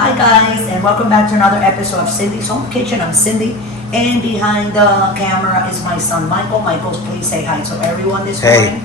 Hi guys, and welcome back to another episode of Cindy's Home Kitchen. I'm Cindy, and behind the camera is my son Michael. Michael, please say hi to everyone this morning.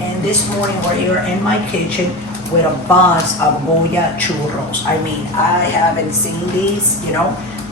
And this morning we're here in my kitchen with a box of Goya Churros. I mean, I haven't seen these,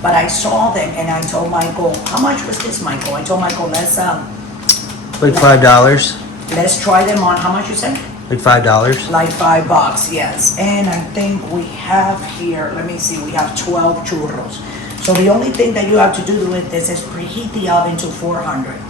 but I saw them and I told Michael, how much was this, Michael? I told Michael, let's like $5. Let's try them on. How much you said? Like $5. Like $5, yes. And I think we have here, let me see, we have 12 churros. So the only thing that you have to do with this is preheat the oven to 400.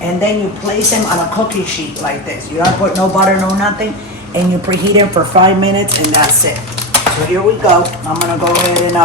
And then you place them on a cookie sheet like this. You don't put no butter, no nothing. And you preheat them for 5 minutes and that's it. So here we go. I'm gonna go ahead and,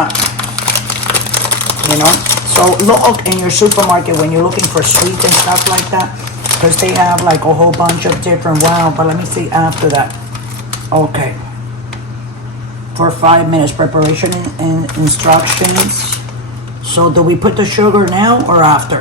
So look in your supermarket when you're looking for sweets and stuff like that. Because they have like a whole bunch of different, but let me see after that. Okay. For 5 minutes, preparation and instructions. So do we put the sugar now or after?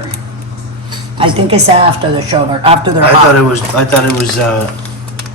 I think it's after the sugar, after they're hot. I thought it was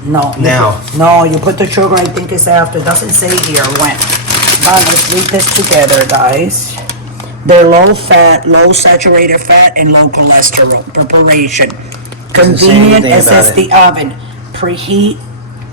No. now. No, you put the sugar, I think it's after. It doesn't say here when. But let's read this together, guys. They're low fat, low saturated fat, and low cholesterol. Preparation. Convenient, it says the oven. Preheat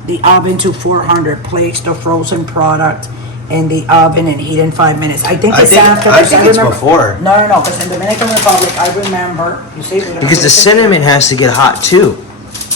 the oven to 400. Place the frozen product in the oven and heat in 5 minutes. I think it's after. I think it's before. No, because in the Dominican Republic, I remember, you see, because the cinnamon has to get hot too.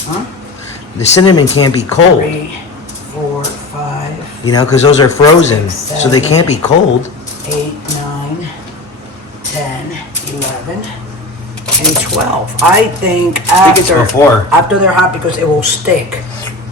Huh? The cinnamon can't be cold. 3, 4, 5. Because those are frozen, 6, so they can't be cold. 8, 9, 10, 11, and 12. I think it's before. After they're hot because it will stick.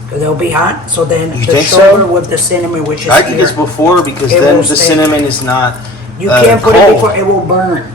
Because they'll be hot. So then You the think sugar so? with the cinnamon, which is I think here, it's before because It then will the stick. cinnamon is not you can't put cold. it before, it will burn.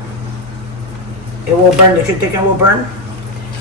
It will burn. Did you think it will burn?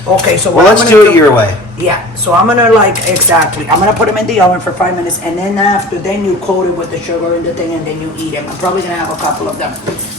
Okay, so Well, what let's I'm do gonna it your way. Yeah, so I'm gonna exactly. I'm gonna put them in the oven for 5 minutes, and then then you coat it with the sugar and the thing, and then you eat them. I'm probably gonna have a couple of them.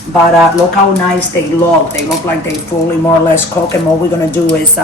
But look how nice they look. They look like they fully more or less cook, and what we're gonna do is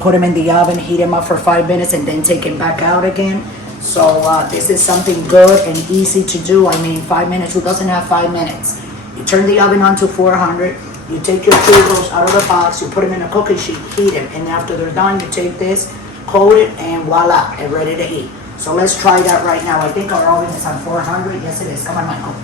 put them in the oven, heat them up for 5 minutes, and then take it back out again. So this is something good and easy to do. I mean, 5 minutes, who doesn't have 5 minutes? You turn the oven on to 400. You take your churros out of the box, you put them in a cookie sheet, heat them, and after they're done, you take this, coat it, and voila, and ready to eat. So let's try that right now. I think our oven is on 400. Yes, it is. Come on, Michael.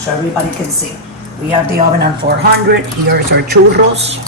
So everybody can see. We have the oven on 400. Here's our churros.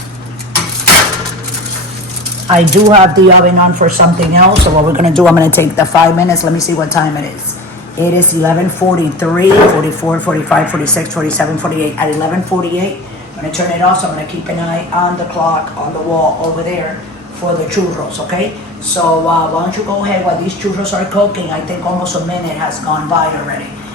I do have the oven on for something else. So what we're gonna do, I'm gonna take the 5 minutes. Let me see what time it is. It is 11:43, 44, 45, 46, 47, 48. At 11:48. I'm gonna turn it off, so I'm gonna keep an eye on the clock on the wall over there for the churros, okay? So why don't you go ahead while these churros are cooking. I think almost a minute has gone by already.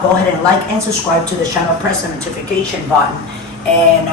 Go ahead and like and subscribe to the channel, press the notification button. And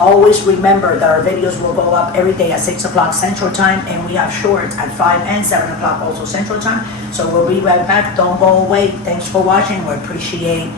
always remember that our videos will go up every day at 6 o'clock Central Time, and we have shorts at 5 and 7 o'clock also Central Time. So we'll be right back. Don't go away. Thanks for watching. We appreciate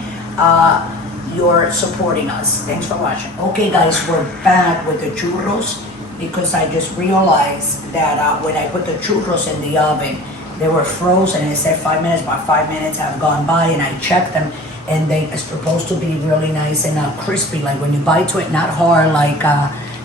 you're supporting us. Thanks for watching. Okay guys, we're back with the churros because I just realized that when I put the churros in the oven, they were frozen and it said 5 minutes, but 5 minutes have gone by and I checked them and they are supposed to be really nice and crispy, like when you bite to it, not hard, like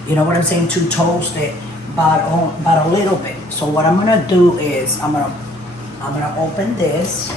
you know what I'm saying, too toasted, but a little bit. So what I'm gonna do is I'm gonna open this,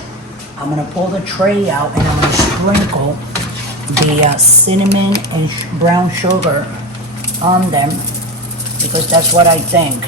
I'm gonna pull the tray out and I'm gonna sprinkle the cinnamon and brown sugar on them because that's what I think.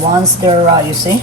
Once they're, you see,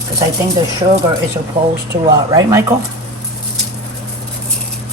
because I think the sugar is supposed to, right, Michael?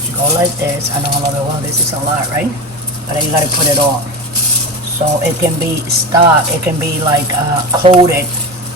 You go like this. I know a lot of, well, this is a lot, right? But you gotta put it on. So it can be stuck, it can be like coated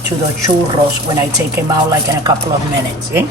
to the churros when I take them out like in a couple of minutes, okay?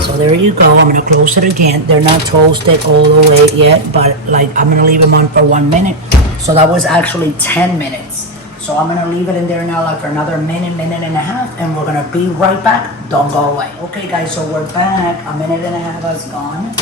So there you go. I'm gonna close it again. They're not toasted all the way yet, but like I'm gonna leave them on for 1 minute. So that was actually 10 minutes. So I'm gonna leave it in there now like for another minute, minute and a half, and we're gonna be right back. Don't go away. Okay guys, so we're back. A minute and a half has gone.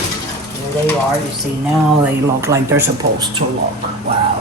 Here they are. You see now they look like they're supposed to look. Wow.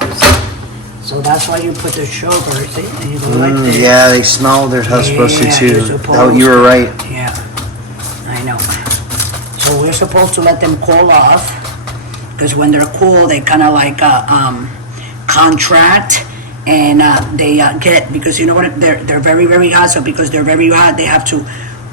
So that's why you put the sugar, see? And you go like this. Yeah, they smell. They're how supposed to too. You're supposed You were right. Yeah, I know. So we're supposed to let them cool off, because when they're cool, they kind of like contract, and they get, because you know what, they're very, very hot, so because they're very hot, they have to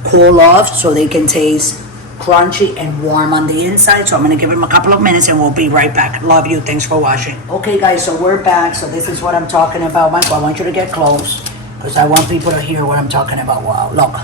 cool off so they can taste crunchy and warm on the inside. So I'm gonna give them a couple of minutes and we'll be right back. Love you, thanks for watching. Okay guys, so we're back. So this is what I'm talking about. Michael, I want you to get close, because I want people to hear what I'm talking about. Wow, look.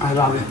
I love it.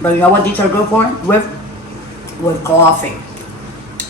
But you know what these are good for? With coffee.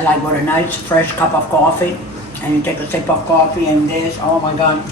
Like with a nice fresh cup of coffee, and you take a sip of coffee and this, oh my God.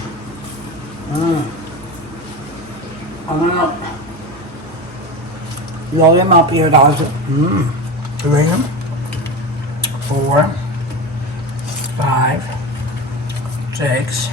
I'm gonna roll them up here, guys. 3, 4, 5, 6,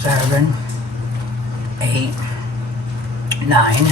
7, 8, 9,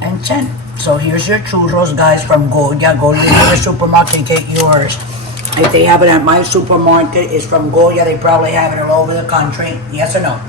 and 10. So here's your churros, guys, from Goya. Go to the supermarket, get yours. If they have it at my supermarket, it's from Goya. They probably have it all over the country. Yes or no?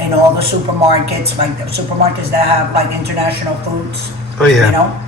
In all the supermarkets, like the supermarkets that have like international foods. Oh yeah. You know?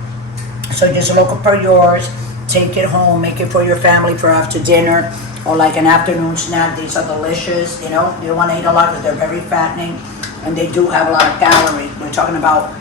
So just look for yours, take it home, make it for your family for after dinner, or like an afternoon snack. These are delicious, you know? You don't want to eat a lot because they're very fattening, and they do have a lot of calories. We're talking about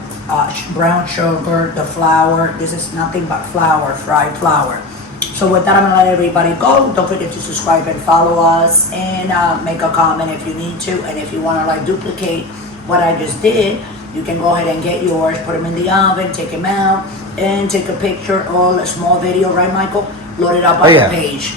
brown sugar, the flour. This is nothing but flour, fried flour. So with that, I'm gonna let everybody go. Don't forget to subscribe and follow us, and make a comment if you need to. And if you wanna like duplicate what I just did, you can go ahead and get yours, put them in the oven, take them out, and take a picture or a small video, right, Michael? Load it up on the page.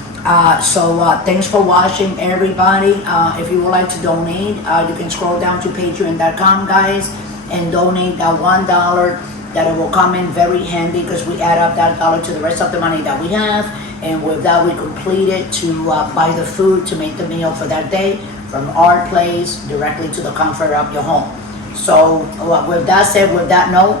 Thanks for watching, everybody. If you would like to donate, you can scroll down to patreon.com, guys, and donate that $1. That it will come in very handy, because we add up that dollar to the rest of the money that we have, and with that we complete it to buy the food to make the meal for that day from our place directly to the comfort of your home. So with that said, with that note,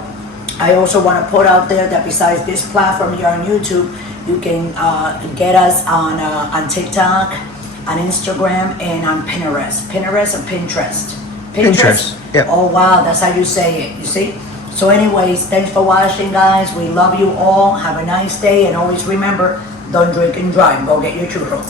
I also want to put out there that besides this platform here on YouTube, you can get us on TikTok, on Instagram, and on Pinterest. Pinterest or Pinterest? Pinterest. Yeah. Oh wow, that's how you say it. You see? So anyways, thanks for watching, guys. We love you all. Have a nice day, and always remember, don't drink and drive. Go get your churro.